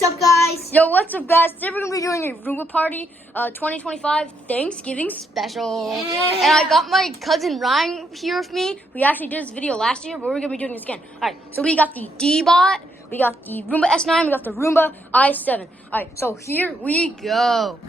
what's up, guys? Yo, what's up, guys? Today we're going to be doing a Roomba party 2025 Thanksgiving special. Yeah. And I got my cousin Ryan here with me. We actually did this video last year, but we're going to be doing this again. Alright, so we got the D-Bot, we got the Roomba S9, we got the Roomba i7. Alright, so here we go.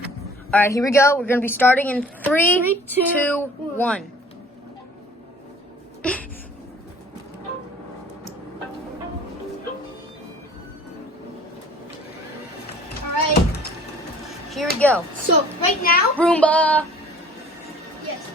Alright, here we go. We're going to be starting in 3, 2, 1. Alright, Here we go. so right now, Roomba. yes.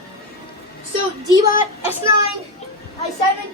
So D-Bot, S9, i7.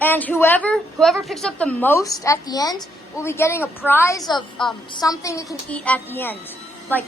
And whoever picks up the most at the end will be getting a prize of something you can eat at the end, like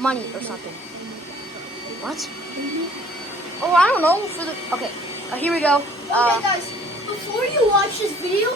money or something. What? Oh, I don't know. Okay, here we go. Okay, guys, before you watch this video,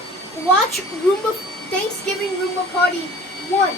watch Roomba Thanksgiving Roomba Party 1.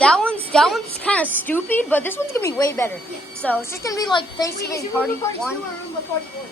That one's kind of stupid, but this one's gonna be way better. Yeah. So it's just gonna be like Thanksgiving Party 1. Roomba Party 1?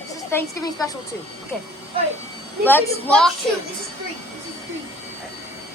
This is Thanksgiving Special 2. Okay. Alright, Let's lock two. in. This is 3.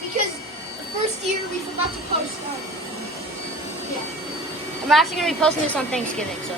Because the first year we forgot to post yeah. I'm actually gonna be posting this on Thanksgiving, so.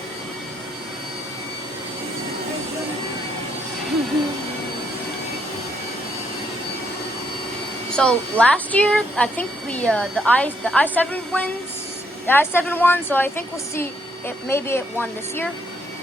So last year, I think the i7 wins. The i7 won, so I think we'll see it. Maybe it won this year.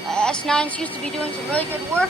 S9s used to be doing some really good work,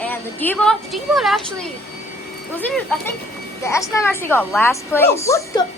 and the D-Bot actually, it was in. I think the S9 actually got last place. Bro, what the?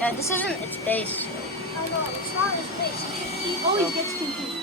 Yeah, this isn't its base. I know, it's not his face. He always gets confused.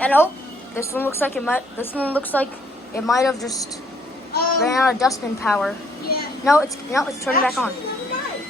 And oh, this one looks like it might. This one looks like it might have just ran out of dustbin power. Yeah. No, it's turning back on. Never mind.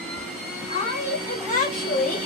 I am actually.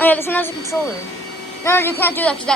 Oh yeah, this one has a controller. No, you can't do that because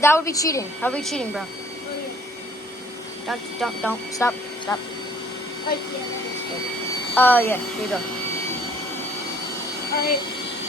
that would be cheating. That would be cheating, bro. Don't stop. Right, yeah, that is good. Yeah, here you go. Alright,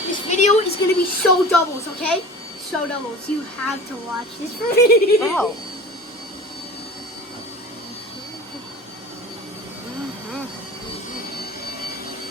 this video is gonna be so doubles, okay? So doubles. You have to watch this for me. Oh.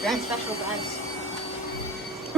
Grand special, guys. I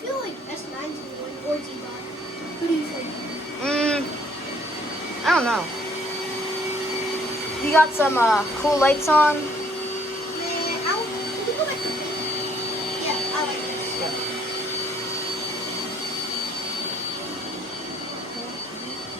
feel like S9's gonna win or D-Bot. Who do you think? I don't know. You got some cool lights on. Man, can you go back to me? Yeah, I like this. Yeah.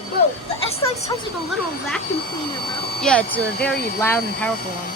Bro, the S9 sounds like a little vacuum cleaner, bro. Yeah, it's a very loud and powerful one.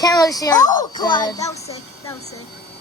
Can't really see on Oh, the God, that was sick. That was sick.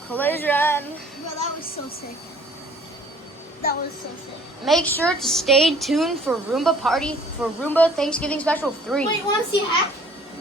collision. Bro, that was so sick. That was so sick. Make sure to stay tuned for Roomba Thanksgiving Special 3. Wait, want to see a hack?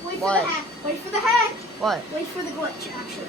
Wait for What? the hack. Wait for the hack. What? Wait for the glitch, actually.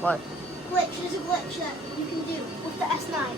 What? Glitch. There's a glitch that you can do with the S9.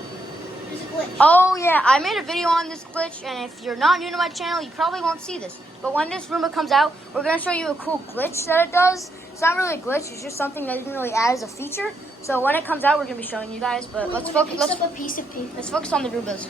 There's a glitch. Oh yeah, I made a video on this glitch, and if you're not new to my channel, you probably won't see this. But when this Roomba comes out, we're gonna show you a cool glitch that it does. It's not really a glitch; it's just something that isn't really add as a feature. So when it comes out, we're gonna be showing you guys. But let's focus. Let's up a piece of paper. Let's focus on the Roombas.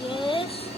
Yes.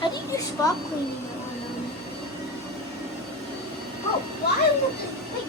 How do you do spot cleaning on? Oh, why is it just wait?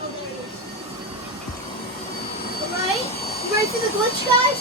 Oh, there it is. Alright, you ready for the glitch, guys?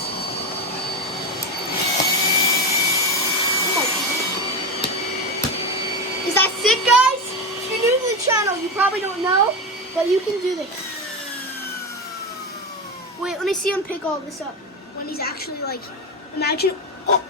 Is that sick, guys? If you're new to the channel, you probably don't know, but you can do this. Wait, let me see him pick all this up. When he's actually like, imagine. Oh, All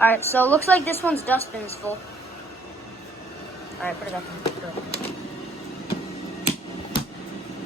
right, so it looks like this one's dustbin is full. All right, put it up.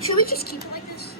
should we just keep it like this?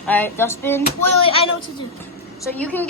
All right, dustbin. Wait, I know what to do. So you go.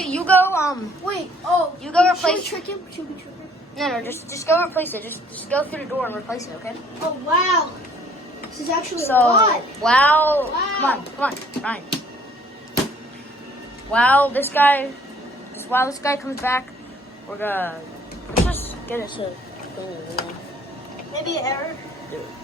Wait, oh, You go replace. Should we trick him? Should we trick him? No, just go replace it. Just go through the door and replace it, okay? Oh, wow. This is actually So, a lot. wow. Wow. Come on, Ryan. While this guy comes back, let's just get it to. Maybe an error.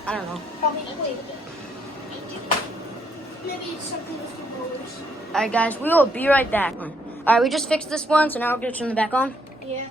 I don't know. Probably, wait. Maybe it's something with the rollers. All right, guys, we will be right back. All right, we just fixed this one, so now we're gonna turn it back on. Yeah.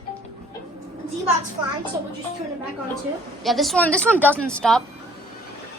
D-Bot's fine, so we'll just turn it back on too. Yeah, this one doesn't stop.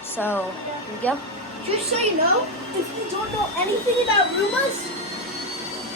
So here we go. Just so you know, if you don't know anything about Roombas,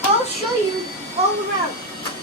I'll show you all around.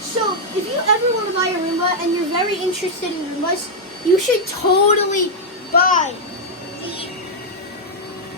So if you ever want to buy a Roomba and you're very interested in Roombas, you should totally buy the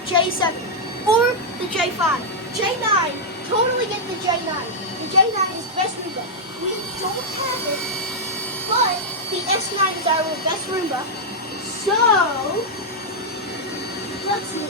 J7 or the J5. J9, totally get the J9. The J9 is best Roomba. We don't have it, but the S9 is our best Roomba. So, let's see.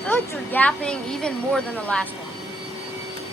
I feel like you're yapping even more than the last one.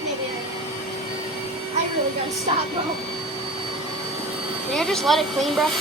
Maybe I really gotta stop, bro. Can you just let it clean, bro? I'm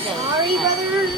sorry, brother.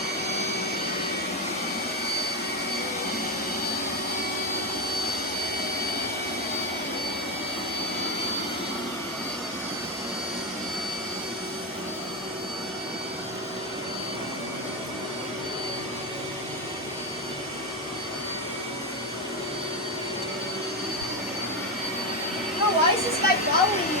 Why is this guy following you?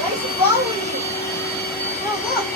Why is he following you? Bro, look.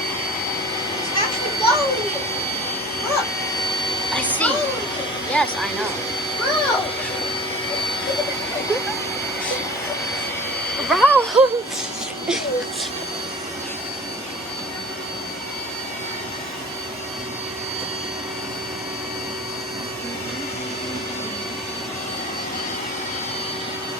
He's actually following you. Look. I see. Following you. Yes, I know. Bro!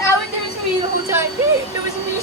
Alan, there was me the whole time. It was me.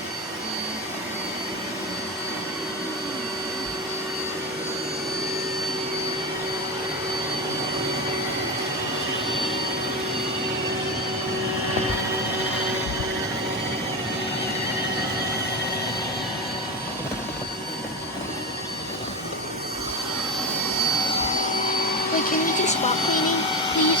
Wait, can we do spot cleaning, please?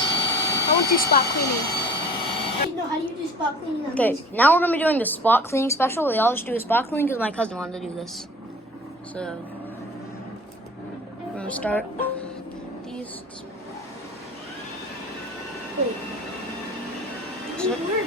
I want to do spot cleaning. No, how do you do spot cleaning on Okay, these? now we're gonna be doing the spot cleaning special. We all just do a spot clean because my cousin wanted to do this. So we're gonna start these. Wait. So- Wait, where?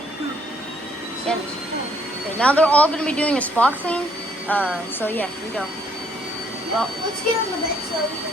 Yes. Okay, now they're all gonna be doing a spot clean. So yeah, here we go. Well, Let's get on the bed so we can.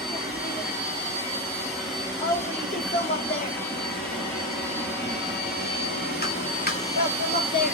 Oh, we can film up there. Oh, film up there.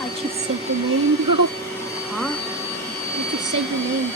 I just said the name, bro. huh? I just said your name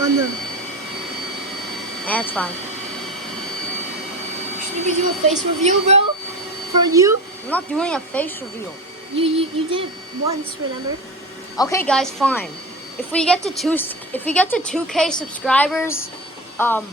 on the. That's fine. Should we do a face reveal, bro? For you? I'm not doing a face reveal. You did once, remember? Okay, guys, fine. If we get to 2K subscribers,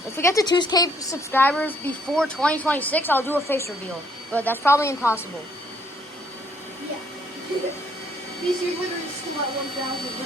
if we get to 2K subscribers before 2026, I'll do a face reveal. But that's probably impossible. Yeah. Because you're literally still at 1,000, bro.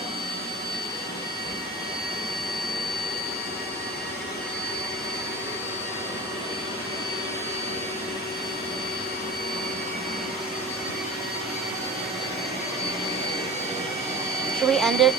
Should we end it?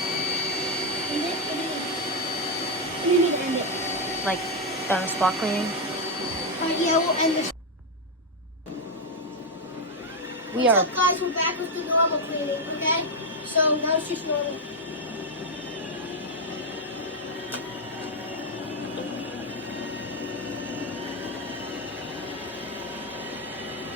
End it? What do you mean end it? Like, done spot cleaning? Yeah, we'll end this. We What's are. up, guys? We're back with the normal cleaning, okay? So now it's just normal.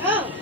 Oh.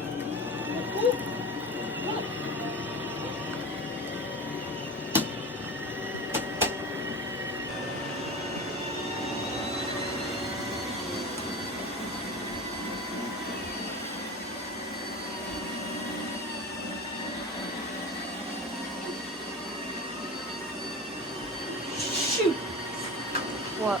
What?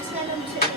S9 number 7.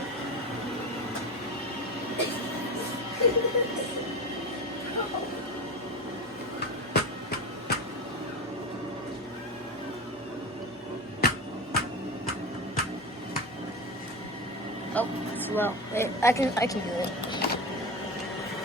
Oh, well, wait, I can do it.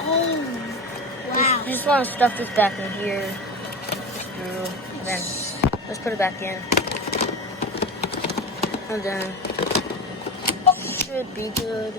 Oh, wow. You just want to stuff this back in here. Screw, and then let's put it back in. And then should be good.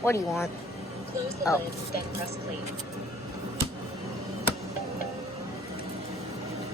What do you want? Close the lid, then press clean.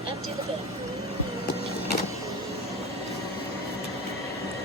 Empty the bin.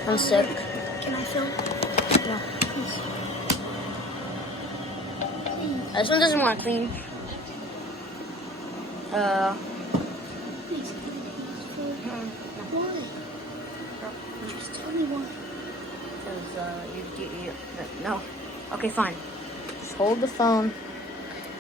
I'm sick. Can I film? No. Please. This one doesn't want to clean. Please. Why? Just tell me why. Because, no. Okay, fine. Just hold the phone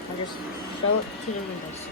and just show it to the windows.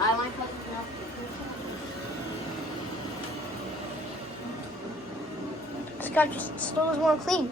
I like how this guy just still doesn't want to clean.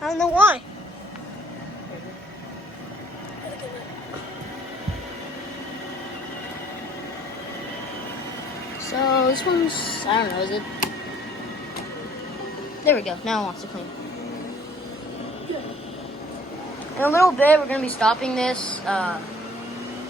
I don't know why. So this one's, I don't know, is it? There we go. Now it wants to clean. In a little bit, we're gonna be stopping this.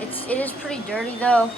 It is pretty dirty though.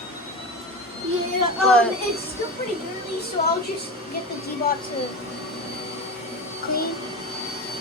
Yeah, But- it's still pretty dirty, so I'll just get the D-Bot to clean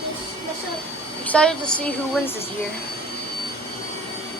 this mess up. Excited to see who wins this year.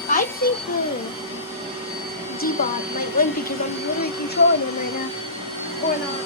I think the D-Bot might win because I'm literally controlling him right now. Or not.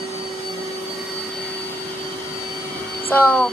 So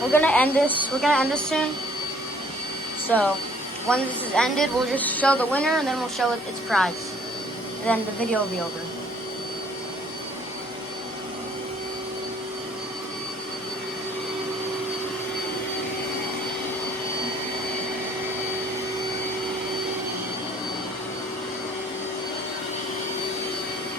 we're gonna end this. We're gonna end this soon. So when this is ended, we'll just show the winner, and then we'll show it its prize, and then the video will be over.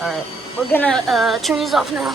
Alright, we're gonna turn this off now.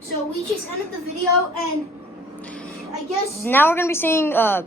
So we just ended the video, and I guess, Now we're gonna be seeing yeah.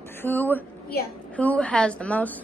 who has the most.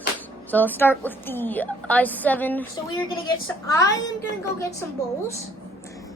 So let's start with the i7. So we are gonna get some. I am gonna go get some bowls.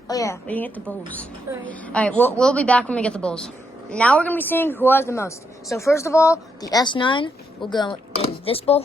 Oh yeah, we can get the bowls. Alright. Alright, we'll be back when we get the bowls. Now we're gonna be seeing who has the most. So first of all, the S9 will go in this bowl.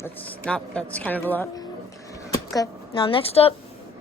That's kind of a lot. Okay, now next up,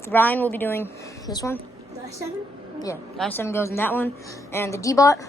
Ryan will be doing this one. The i7? Yeah, the i7 goes in that one. And the D-Bot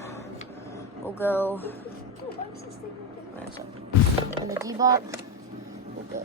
will go, and the D-Bot will go.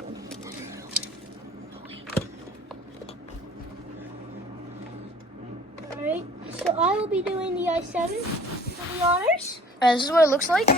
Alright, So I will be doing the I-7 for the honors. This is what it looks like. Wait,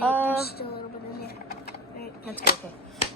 there's still a little bit in there. Right. That's good. Okay.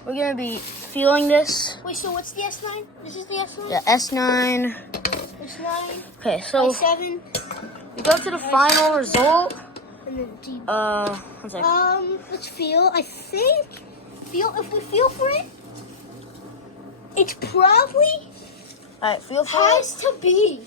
We're gonna be feeling this. Wait, so what's the S9? This is the S9? Yeah, S9. S9, Okay, so I-7, we go to the final result. and then D. One second. Let's feel. I think, if we feel for it, it's probably All right, feel for has to be.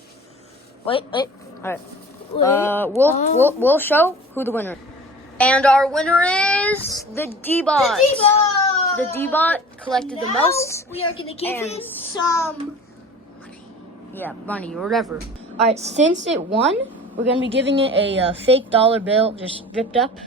Wait. All right. Wait, We'll show who the winner is. And our winner is the D-Bot. the D-Bot! The D-Bot collected the Now most. we are going to give and- him some. Yeah, money or whatever. All right, since it won, we're gonna be giving it a fake dollar bill, just dripped up.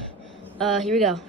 Here we go.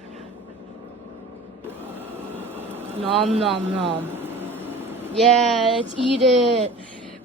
Nom nom nom. Yeah, let's eat it.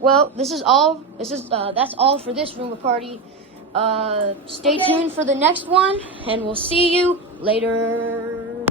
Well, that's all for this Roomba party. Stay tuned for the next one, and we'll see you later.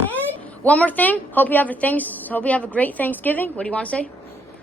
One more thing. Hope you have a great Thanksgiving. What do you want to say?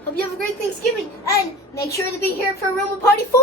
Hope you have a great Thanksgiving, and make sure to be here for Roomba Party 4.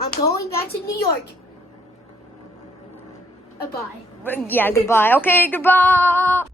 I'm going back to New York. Bye. Yeah, goodbye. Okay, goodbye.